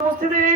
উপস্থিতি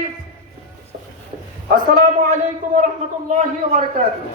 আসসালামু আলাইকুম ওয়া রাহমাতুল্লাহি ওয়া বারাকাতুহু।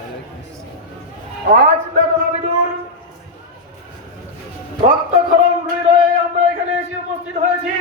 আজ বেদনা বিদুর রক্তক্ষরণ হৃদয়ে আমরা এখানে এসে উপস্থিত হয়েছি।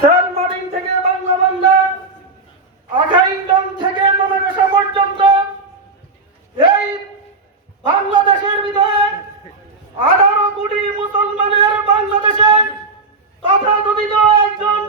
সেন্ট মার্টিন থেকে বাংলা বান্দা, আখাইডং থেকে মনাগাসা পর্যন্ত এই বাংলাদেশের ভিতরে 18 কোটি মুসলমানের বাংলাদেশে তথাকথিত একজন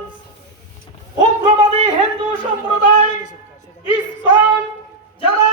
উগ্রবাদী হিন্দু সম্প্রদায় ইসকন, যারা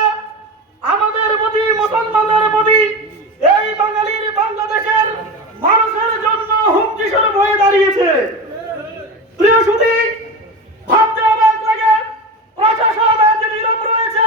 আমাদের প্রতি, মুসলমানদের প্রতি, এই বাঙালির বাংলাদেশের মানুষের জন্য হুমকি স্বরূপ হয়ে দাঁড়িয়েছে। প্রিয় সুধী, ভাবতে অবাক লাগে প্রশাসন আজ নীরব রয়েছে।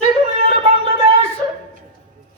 তিতুমিরের বাংলাদেশ,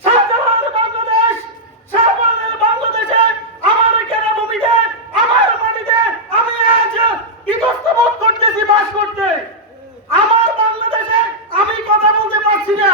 শাহজালালের বাংলাদেশ, শাহবাগের বাংলাদেশে আমার কেন ভূমিতে, আমার মাটিতে আমি আজ ইতস্তত করতেছি বাস করতে। আমার বাংলাদেশে আমি কথা বলতে পারছি না।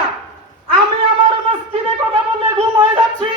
আমি আমার মসজিদে কথা বললে ঘুম হয়ে যাচ্ছি।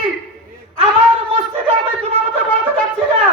আমার মসজিদে আমি জুমাতে পড়তে যাচ্ছি না।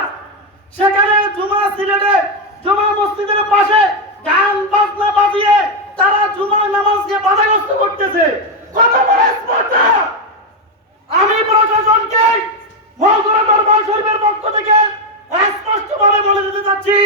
সেখানে জুমা সিলেটে জুমা মসজিদের পাশে গান বাজনা বাজিয়ে তারা জুমার নামাজকে বাধাগ্রস্ত করতেছে। কথা বলে স্পষ্ট। আমি প্রশাসনকে মহকুমা দরবার শরীফের পক্ষ থেকে স্পষ্টভাবে বলে দিতে চাচ্ছি,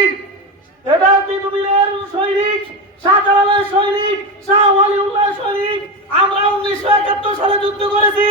এটা তিতুমিরের সৈনিক, শাহজালালের সৈনিক, শাহ ওয়ালিউল্লাহ সৈনিক। আমরা 1971 সালে যুদ্ধ করেছি,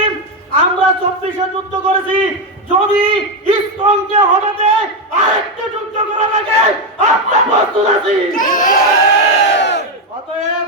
আমরা 24-এ যুদ্ধ করেছি। যদি ইসকনকে হটাতে আরেকটা যুদ্ধ করা লাগে, আমরা প্রস্তুত আছি। অতএব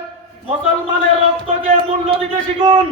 মুসলমানের রক্তকে মূল্য দিতে শিখুন।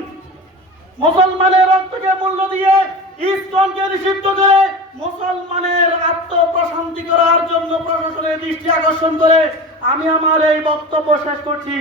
মুসলমানের রক্তকে মূল্য দিয়ে ইসকনকে নিষিদ্ধ করে মুসলমানের আত্মপ্রশান্তি করার জন্য প্রশাসনের দৃষ্টি আকর্ষণ করে আমি আমার এই বক্তব্য শেষ করছি।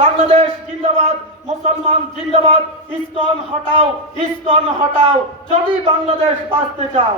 বাংলাদেশ জিন্দাবাদ, মুসলমান জিন্দাবাদ। ইসকন হটাও, ইসকন হটাও, যদি বাংলাদেশ বাঁচতে চাও।